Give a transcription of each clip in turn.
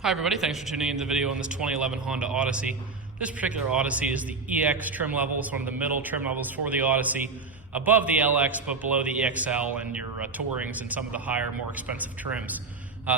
Hi everybody, thanks for tuning into the video on this 2011 Honda Odyssey. This particular Odyssey is the EX trim level. It's one of the middle trim levels for the Odyssey, above the LX but below the EXL and your Tourings and some of the higher, more expensive trims.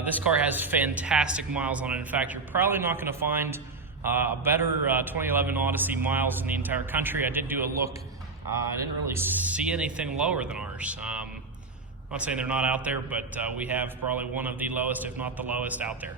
This car has fantastic miles on it. In fact, you're probably not going to find a better 2011 Odyssey miles in the entire country. I did do a look. I didn't really see anything lower than ours. I'm not saying they're not out there, but we have probably one of the lowest, if not the lowest, out there.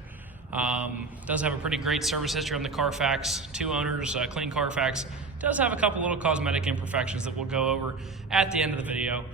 Does have a pretty great service history on the Carfax. 2 owners, clean Carfax. Does have a couple little cosmetic imperfections that we'll go over at the end of the video.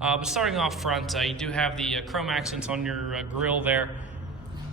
But starting off front, you do have the chrome accents on your grille there.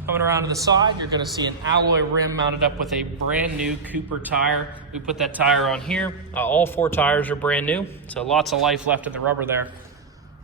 Coming around to the side, you're going to see an alloy rim mounted up with a brand new Cooper tire. We put that tire on here. All 4 tires are brand new, so lots of life left in the rubber there.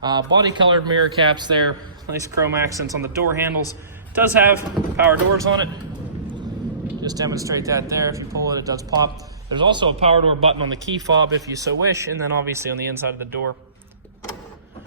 Body colored mirror caps there. Nice chrome accents on the door handles. Does have power doors on it. Just demonstrate that there. If you pull it, it does pop. There's also a power door button on the key fob if you so wish, and then obviously on the inside of the door.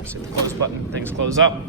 See the close button, things close up.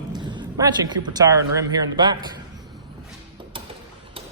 Matching Cooper tire and rim here in the back.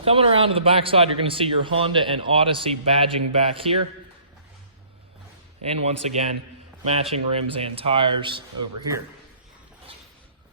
Coming around to the back side, you're going to see your Honda and Odyssey badging back here. And once again, matching rims and tires over here.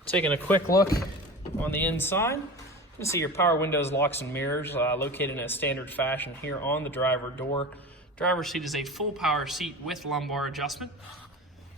Taking a quick look on the inside. You can see your power windows, locks, and mirrors located in a standard fashion here on the driver door. Driver's seat is a full power seat with lumbar adjustment.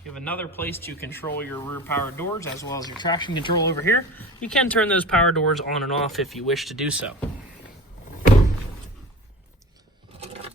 You have another place to control your rear power doors as well as your traction control over here. You can turn those power doors on and off if you wish to do so.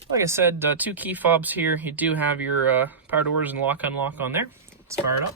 Like I said, 2 key fobs here. You do have your power doors and lock unlock on there. Let's fire it up.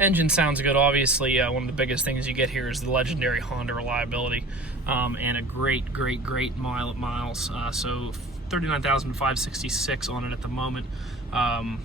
Engine sounds good, obviously. One of the biggest things you get here is the legendary Honda reliability and a great miles. So 39,566 on it at the moment. On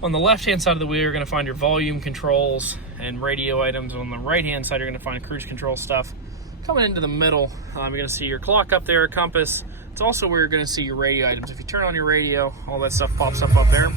the left-hand side of the wheel, you're going to find your volume controls and radio items. On the right-hand side, you're going to find cruise control stuff. Coming into the middle, you're going to see your clock up there, compass. It's also where you're going to see your radio items. If you turn on your radio, all that stuff pops up there.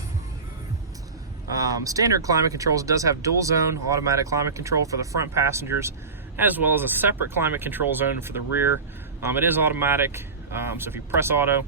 Standard climate controls. It does have dual zone automatic climate control for the front passengers, as well as a separate climate control zone for the rear. It is automatic, so if you press auto,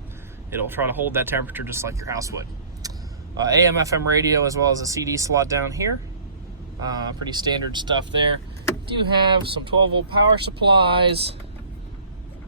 it'll try to hold that temperature just like your house would. AM FM radio, as well as a CD slot down here. Pretty standard stuff there. Do have some 12-volt power supplies,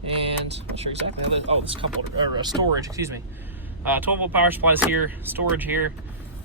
and I'm not sure exactly how that. Oh, this cup holder or storage. Excuse me. 12-volt power supplies here, storage here.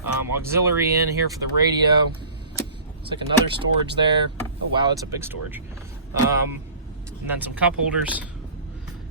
Auxiliary in here for the radio. Looks like another storage there. Oh wow, that's a big storage. And then some cup holders.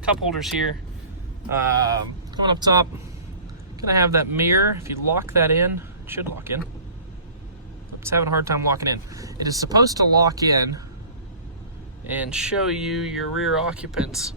Cup holders here. Going up top, gonna have that mirror. If you lock that in, it should lock in. It's having a hard time locking in. It is supposed to lock in and show you your rear occupants.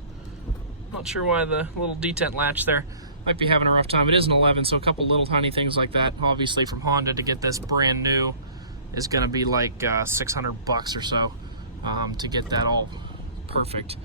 Not sure why the little detent latch there might be having a rough time. It is an 11, so a couple little tiny things like that. Obviously from Honda to get this brand new is going to be like $600 or so to get that all perfect.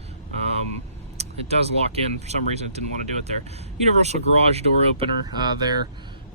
It does lock in. For some reason it didn't want to do it there. Universal garage door opener there,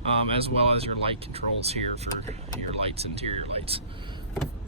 as well as your light controls here for your lights, interior lights.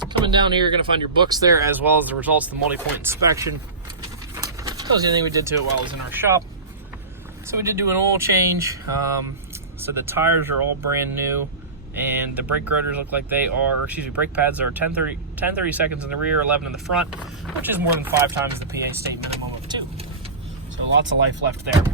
Coming down here, you're going to find your books there, as well as the results of the multi-point inspection. Tells you anything we did to it while it was in our shop. So we did do an oil change. So the tires are all brand new, and the brake rotors look like they are, excuse me, brake pads are 10-30 seconds in the rear, 11 in the front, which is more than 5 times the PA state minimum of 2. So lots of life left there.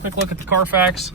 Quick look at the Carfax.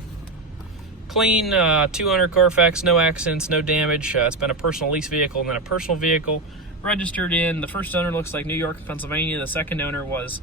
Clean 200 Carfax, no accidents, no damage. It's been a personal lease vehicle and then a personal vehicle. Registered in, the first owner looks like New York and Pennsylvania. The second owner was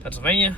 Pennsylvania.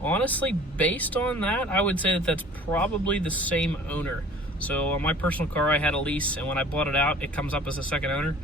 Honestly, based on that, I would say that that's probably the same owner. So on my personal car, I had a lease, and when I bought it out, it comes up as a second owner.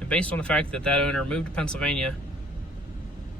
And based on the fact that that owner moved to Pennsylvania,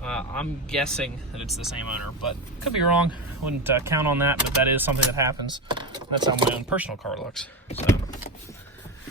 I'm guessing that it's the same owner, but could be wrong. Wouldn't count on that, but that is something that happens. That's how my own personal car looks. So,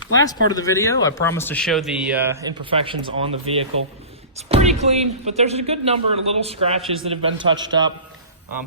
last part of the video, I promised to show the imperfections on the vehicle. It's pretty clean, but there's a good number of little scratches that have been touched up.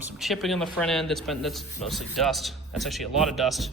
Some chipping on the front end that's mostly dust. That's actually a lot of dust.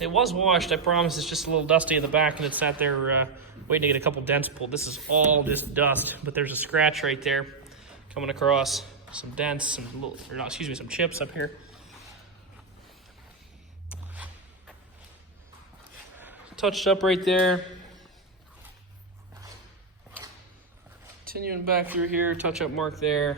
It was washed, I promise. It's just a little dusty in the back, and it sat there waiting to get a couple dents pulled. This is all just dust, but there's a scratch right there coming across, some dents, some chips up here. Touched up right there. Continuing back through here, touch up mark there,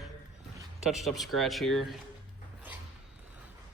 touched up scratch here.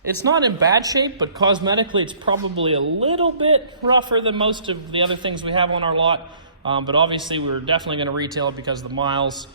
It's not in bad shape, but cosmetically it's probably a little bit rougher than most of the other things we have on our lot. But obviously we're definitely going to retail it because of the miles.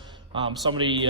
Somebody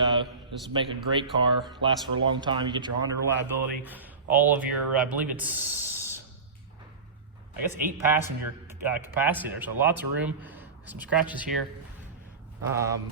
is making a great car, lasts for a long time. You get your Honda reliability, all of your, I believe it's, 8 passenger capacity there, so lots of room. Some scratches here. Couple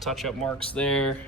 touch-up marks there.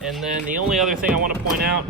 And then the only other thing I want to point out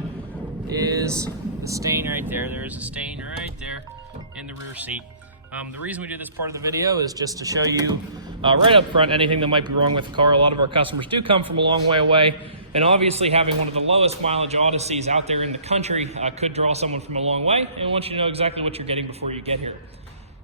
is the stain right there. There is a stain right there in the rear seat. The reason we do this part of the video is just to show you right up front anything that might be wrong with the car. A lot of our customers do come from a long way away, and obviously having one of the lowest mileage Odysseys out there in the country could draw someone from a long way, and we want you to know exactly what you're getting before you get here.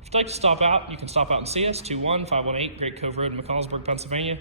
If you'd like to stop out, you can stop out and see us, 21518 Great Cove Road in McConnellsburg, Pennsylvania.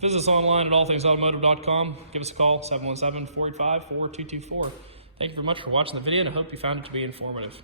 Visit us online at allthingsautomotive.com. Give us a call, 717-485-4224. Thank you very much for watching the video, and I hope you found it to be informative.